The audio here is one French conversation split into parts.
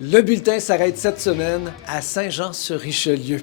Le bulletin s'arrête cette semaine à Saint-Jean-sur-Richelieu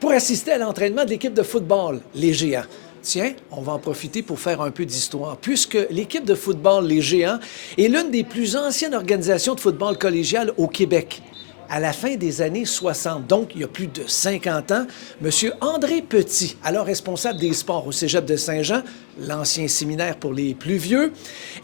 pour assister à l'entraînement de l'équipe de football, les Géants. Tiens, on va en profiter pour faire un peu d'histoire, puisque l'équipe de football, les Géants, est l'une des plus anciennes organisations de football collégial au Québec. À la fin des années 60, donc il y a plus de 50 ans, M. André Petit, alors responsable des sports au Cégep de Saint-Jean, l'ancien séminaire pour les plus vieux,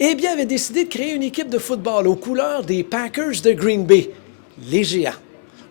eh bien, avait décidé de créer une équipe de football aux couleurs des Packers de Green Bay, les Géants.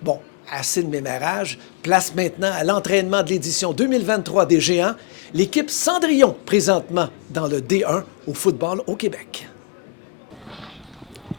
Bon, assez de mémorage, place maintenant à l'entraînement de l'édition 2023 des Géants, l'équipe Cendrillon, présentement dans le D1 au football au Québec.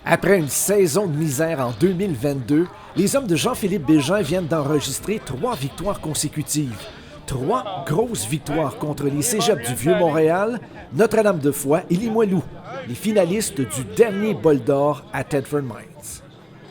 Après une saison de misère en 2022, les hommes de Jean-Philippe Bégin viennent d'enregistrer 3 victoires consécutives. 3 grosses victoires contre les cégeps du Vieux-Montréal, Notre-Dame-de-Foy et Limoilou, les finalistes du dernier bol d'or à Thetford Mines.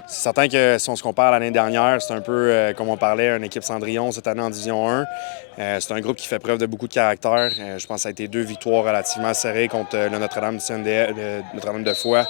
C'est certain que si on se compare à l'année dernière, c'est un peu comme on parlait, une équipe Cendrillon cette année en Division 1. C'est un groupe qui fait preuve de beaucoup de caractère. Je pense que ça a été 2 victoires relativement serrées contre le Notre-Dame de Foy.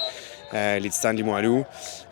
Les Titans de Limoilou.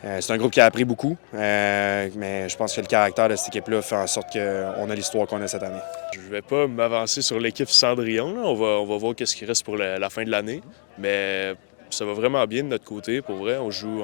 C'est un groupe qui a appris beaucoup, mais je pense que le caractère de cette équipe-là fait en sorte qu'on a l'histoire qu'on a cette année. Je ne vais pas m'avancer sur l'équipe Cendrillon. Là. On va voir ce qui reste pour la fin de l'année, mais ça va vraiment bien de notre côté. Pour vrai, on joue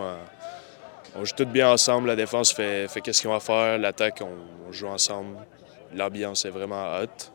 tout bien ensemble. La défense fait qu'est-ce qu'ils ont à faire. L'attaque, on joue ensemble. L'ambiance est vraiment hot.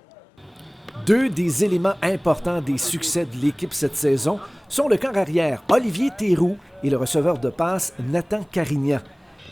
2 des éléments importants des succès de l'équipe cette saison sont le corps arrière Olivier Théroux et le receveur de passe Nathan Carignan.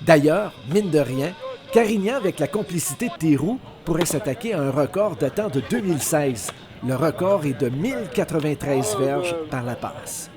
D'ailleurs, mine de rien, Carignan, avec la complicité de Théroux, pourrait s'attaquer à un record datant de 2016. Le record est de 1093 verges par la passe.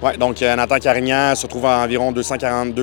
Oui, donc Nathan Carignan se trouve à environ 250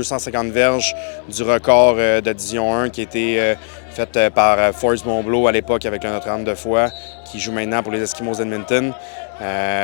verges du record de Division 1 qui a été fait par Forrest Monbleau à l'époque avec le Notre-Dame de Foy, qui joue maintenant pour les Eskimos d'Edmonton.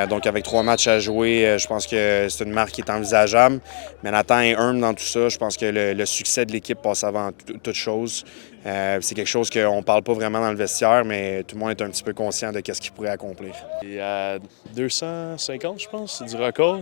Donc avec 3 matchs à jouer, je pense que c'est une marque qui est envisageable. Mais Nathan est humble dans tout ça. Je pense que le succès de l'équipe passe avant toute chose. C'est quelque chose qu'on ne parle pas vraiment dans le vestiaire, mais tout le monde est un petit peu conscient de ce qu'il pourrait accomplir. Et à 250, je pense, du record.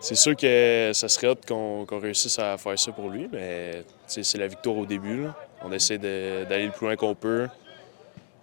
C'est sûr que ça serait hâte qu'on réussisse à faire ça pour lui, mais c'est la victoire au début. Là. On essaie d'aller le plus loin qu'on peut.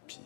Puis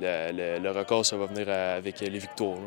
le record, ça va venir avec les victoires.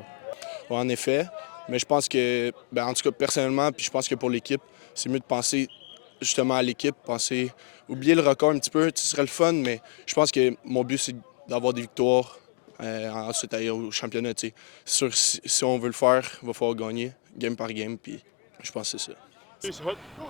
Ouais, en effet, mais je pense que, en tout cas personnellement, puis je pense que pour l'équipe, c'est mieux de penser justement à l'équipe, oublier le record un petit peu, ce serait le fun, mais je pense que mon but, c'est d'avoir des victoires, ensuite aller au championnat. C'est sûr, si on veut le faire, il va falloir gagner, game par game, puis je pense que c'est ça.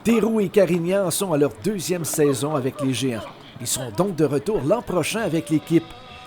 Théroux et Carignan sont à leur 2e saison avec les Géants. Ils seront donc de retour l'an prochain avec l'équipe.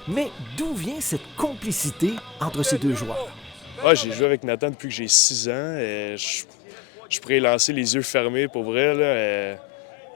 Mais d'où vient cette complicité entre ces 2 joueurs? J'ai joué avec Nathan depuis que j'ai 6 ans. Je pourrais lancer les yeux fermés pour vrai. Là.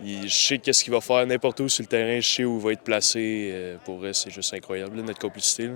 Je sais qu'est-ce qu'il va faire n'importe où sur le terrain. Je sais où il va être placé. Pour vrai, c'est juste incroyable, là, notre complicité.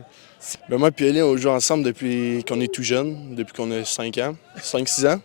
Là. Moi et Eli, on joue ensemble depuis qu'on est tout jeune, depuis qu'on a 5-6 ans.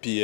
Puis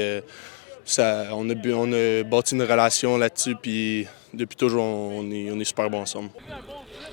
on a bâti une relation là-dessus, puis depuis toujours, on est super bons ensemble.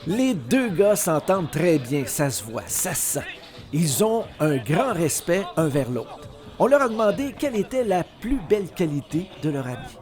Les 2 gars s'entendent très bien, ça se voit, ça se sent. Ils ont un grand respect un vers l'autre. On leur a demandé quelle était la plus belle qualité de leur ami.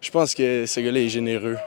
Je pense que ce gars-là est généreux.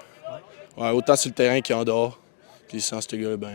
Ouais, autant sur le terrain qu'en dehors. Puis sans ce gars,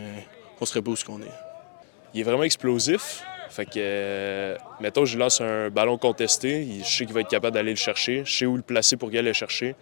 on serait pas où ce qu'on est. Il est vraiment explosif. Fait que, mettons, je lui lance un ballon contesté. Je sais qu'il va être capable d'aller le chercher. Je sais où le placer pour qu'il aille le chercher.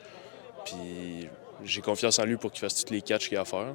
Puis j'ai confiance en lui pour qu'il fasse tous les catchs qu'il a à faire.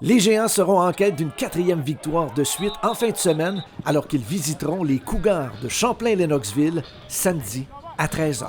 Les Géants seront en quête d'une 4e victoire de suite en fin de semaine, alors qu'ils visiteront les Cougars de Champlain-Lennoxville samedi à 13h.